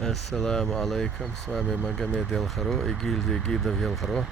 Ассаламу алейкум, с вами Магомед Ялхаро и гильдия гидов Ялхаро.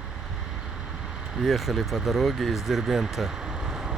Ехали по дороге из Дербента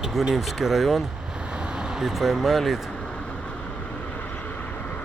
в Гунимский район и поймали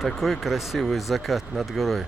такой красивый закат над горой.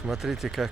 Смотрите, как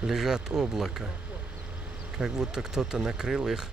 лежат облака, как будто кто-то накрыл их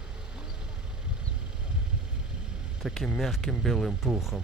таким мягким белым пухом.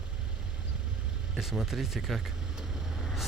И смотрите, как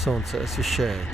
солнце освещает,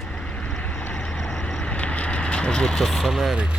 как будто фонарик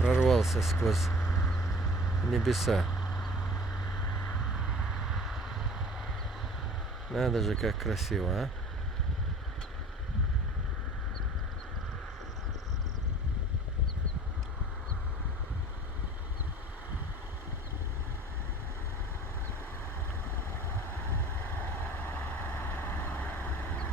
прорвался сквозь небеса. Надо же, как красиво, а?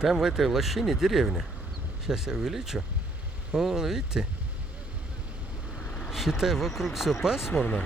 Там в этой лощине деревня. Сейчас я увеличу. О, видите? Считай, вокруг все пасмурно,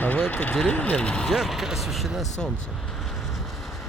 а в этой деревне ярко освещена солнцем.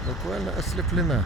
Буквально ослеплена.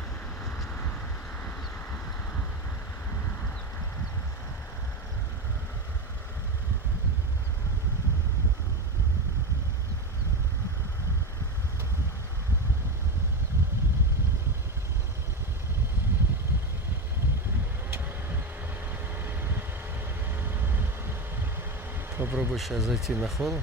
Попробую сейчас зайти на холм,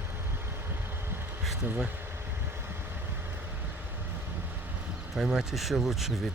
чтобы поймать еще лучший вид.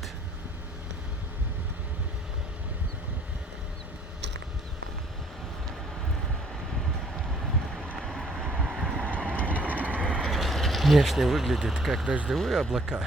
Внешне выглядит как дождевые облака.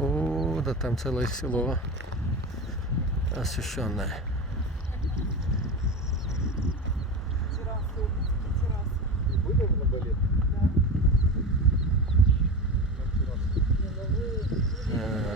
О, да там целое село освещенное.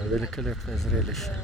Великолепное зрелище.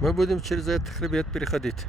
Мы будем через этот хребет переходить.